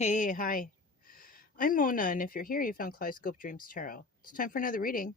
Hey, hi. I'm Mona, and if you're here, you found Kaleidoscope Dreams Tarot. It's time for another reading.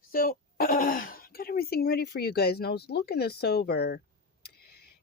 So, got everything ready for you guys, and I was looking this over.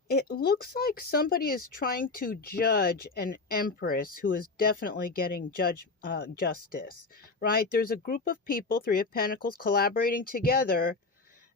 It looks like somebody is trying to judge an empress who is definitely getting justice, right? There's a group of people, Three of Pentacles, collaborating together,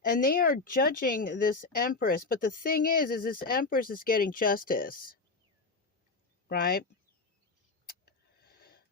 and they are judging this empress. But the thing is this empress is getting justice, right?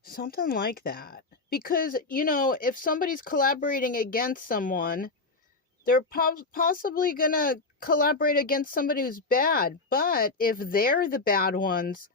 Something like that. Because, if somebody's collaborating against someone, they're possibly going to collaborate against somebody who's bad. But if they're the bad ones,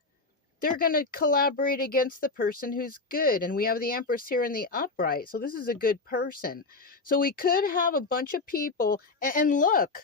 they're going to collaborate against the person who's good. And we have the Empress here in the upright. So this is a good person. So we could have a bunch of people. And look,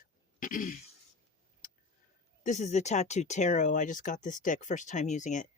this is the Tattoo Tarot. I just got this deck first time using it.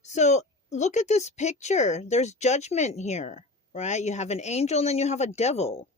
So look at this picture. There's judgment here, right? You have an angel and then you have a devil.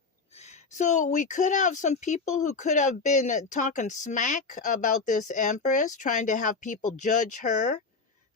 So we could have some people who could have been talking smack about this empress, trying to have people judge her,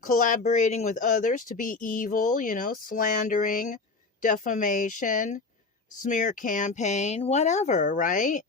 collaborating with others to be evil, slandering, defamation, smear campaign, whatever, right?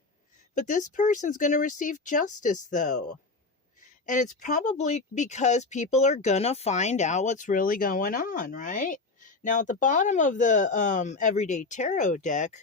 But this person's going to receive justice, though. And it's probably because people are going to find out what's really going on, right? Now, at the bottom of the Everyday Tarot deck,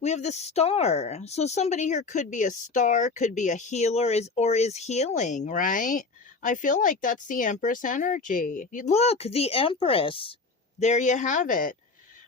we have the Star. So somebody here could be a star, could be a healer, or is healing, right? I feel like that's the Empress energy. Look, the Empress. There you have it,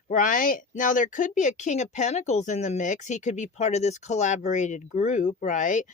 right? Now, there could be a King of Pentacles in the mix. He could be part of this collaborated group, right?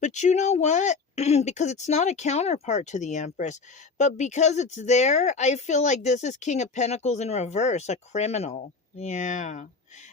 But you know what? Because it's not a counterpart to the Empress, but because it's there, I feel like this is King of Pentacles in reverse, a criminal. Yeah.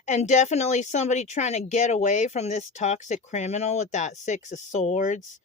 And definitely somebody trying to get away from this toxic criminal with that Six of Swords.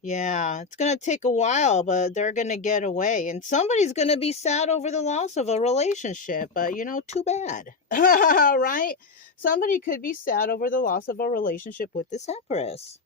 Yeah, it's going to take a while, but they're going to get away. And somebody's going to be sad over the loss of a relationship. But, too bad. Right? Somebody could be sad over the loss of a relationship with this Empress.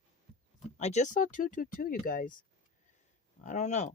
I just saw 222, you guys. I don't know.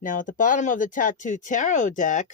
Now, at the bottom of the Tattoo Tarot deck,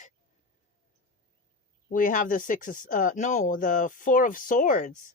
we have the Four of Swords.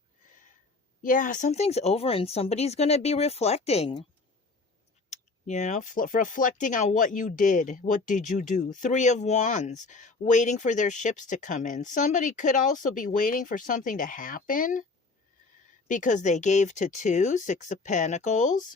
Yeah, something's over and somebody's going to be reflecting. Reflecting on what you did. What did you do? Three of Wands, waiting for their ships to come in. Somebody could also be waiting for something to happen because they gave to two, Six of Pentacles.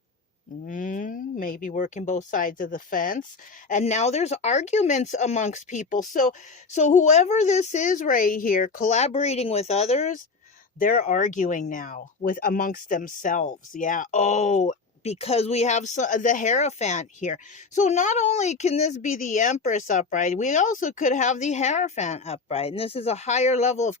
Maybe working both sides of the fence. And now there's arguments amongst people. So whoever this is right here, collaborating with others, they're arguing now amongst themselves. Yeah. Oh, because we have the Hierophant here. So not only can this be the Empress upright, we also could have the Hierophant upright. And this is a higher level of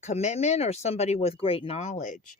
commitment or somebody with great knowledge.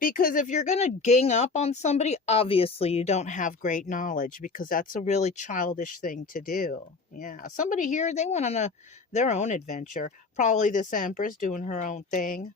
Because if you're going to gang up on somebody, obviously you don't have great knowledge, because that's a really childish thing to do. Yeah, somebody here, they went on their own adventure. Probably this Empress doing her own thing.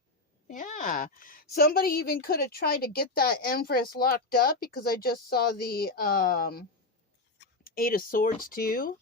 Yeah, somebody even could have tried to get that Empress locked up, because I just saw the Eight of Swords too.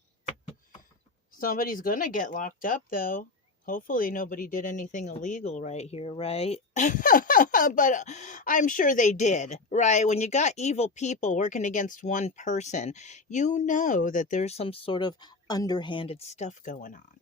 Somebody's going to get locked up, though. Hopefully nobody did anything illegal right here, right? But I'm sure they did, right? When you got evil people working against one person, you know that there's some sort of underhanded stuff going on.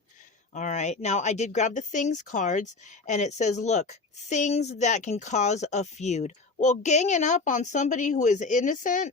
All right. Now, I did grab the things cards, and it says, look, things that can cause a feud. Well, ganging up on somebody who is innocent,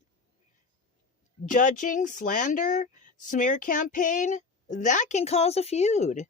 judging, slander, smear campaign, that can cause a feud.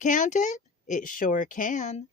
Can't it? It sure can.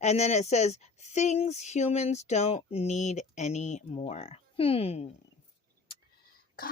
And then it says, things humans don't need anymore. God,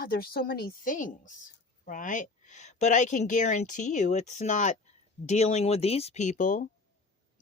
there's so many things, right? But I can guarantee you it's not dealing with these people.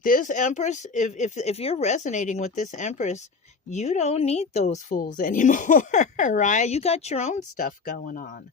This Empress, if you're resonating with this Empress, you don't need those fools anymore, right? You got your own stuff going on.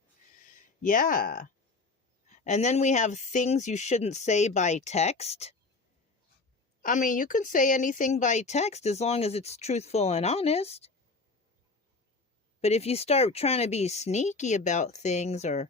Yeah. And then we have things you shouldn't say by text. I mean, you can say anything by text as long as it's truthful and honest. But if you start trying to be sneaky about things or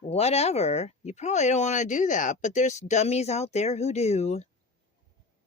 whatever. You probably don't want to do that, but there's dummies out there who do,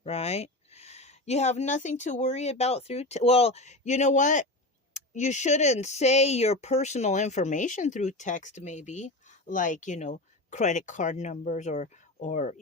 right? You have nothing to worry about through, well, you know what? You shouldn't say your personal information through text, maybe, like, credit card numbers or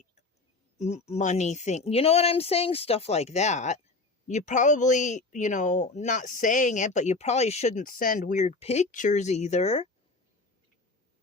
money thing. You know what I'm saying? Stuff like that. You probably, not saying it, but you probably shouldn't send weird pictures either.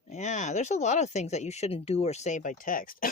Yeah, there's a lot of things that you shouldn't do or say by text.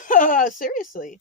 Seriously.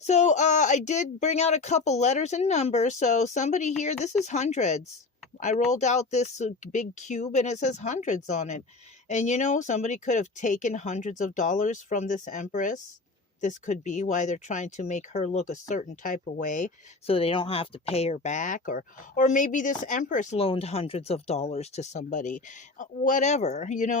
So I did bring out a couple letters and numbers. So somebody here, this is hundreds. I rolled out this big cube and it says hundreds on it. And somebody could have taken hundreds of dollars from this empress. This could be why they're trying to make her look a certain type of way so they don't have to pay her back. Or maybe this empress loaned hundreds of dollars to somebody. Whatever, you know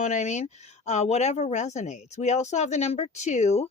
what I mean? Whatever resonates. We also have the number 2.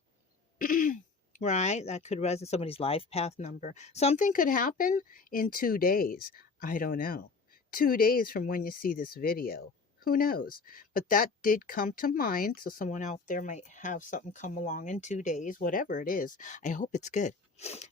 Right? That could resonate, somebody's life path number. Something could happen in 2 days. I don't know. 2 days from when you see this video. Who knows? But that did come to mind. So someone out there might have something come along in 2 days, whatever it is. I hope it's good.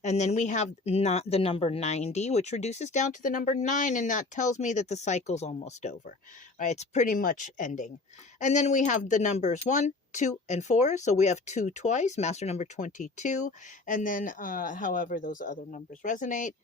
And then we have not the number 90, which reduces down to the number 9. And that tells me that the cycle's almost over. Right? It's pretty much ending. And then we have the numbers 1, 2, and 4. So we have 2 twice, master number 22. And then however those other numbers resonate.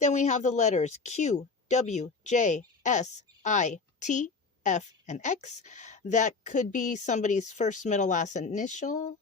Then we have the letters Q, W, J, S, I, T, F, and X. That could be somebody's first, middle, last initial.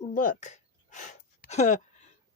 Look.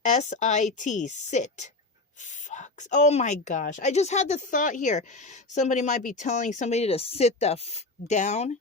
S-I-T, sit. Fucks. Oh my gosh. I just had the thought here. Somebody might be telling somebody to sit the down.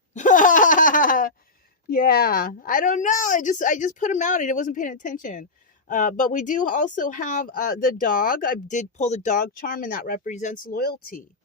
Yeah. I don't know. I just put them out and it wasn't paying attention. But we do also have the dog. I did pull the dog charm and that represents loyalty,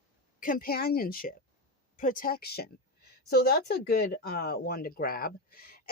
companionship, protection. So that's a good one to grab.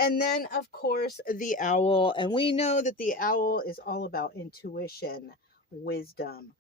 And then, of course, the owl. And we know that the owl is all about intuition, wisdom,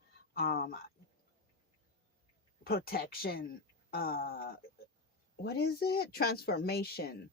protection, what is it? Transformation,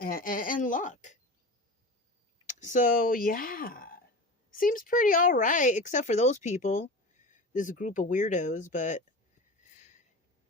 and luck. So, yeah. Seems pretty all right, except for those people. This group of weirdos, but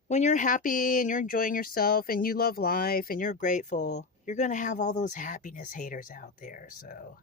when you're happy and you're enjoying yourself and you love life and you're grateful, you're going to have all those happiness haters out there. So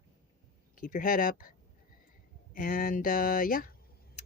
keep your head up. And yeah,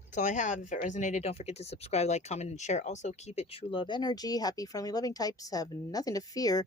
that's all I have. If it resonated, don't forget to subscribe, like, comment, and share. Also, keep it true love energy. Happy, friendly, loving types have nothing to fear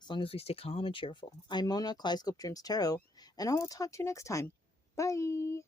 as long as we stay calm and cheerful. I'm Mona, Kaleidoscope Dreams Tarot, and I will talk to you next time. Bye.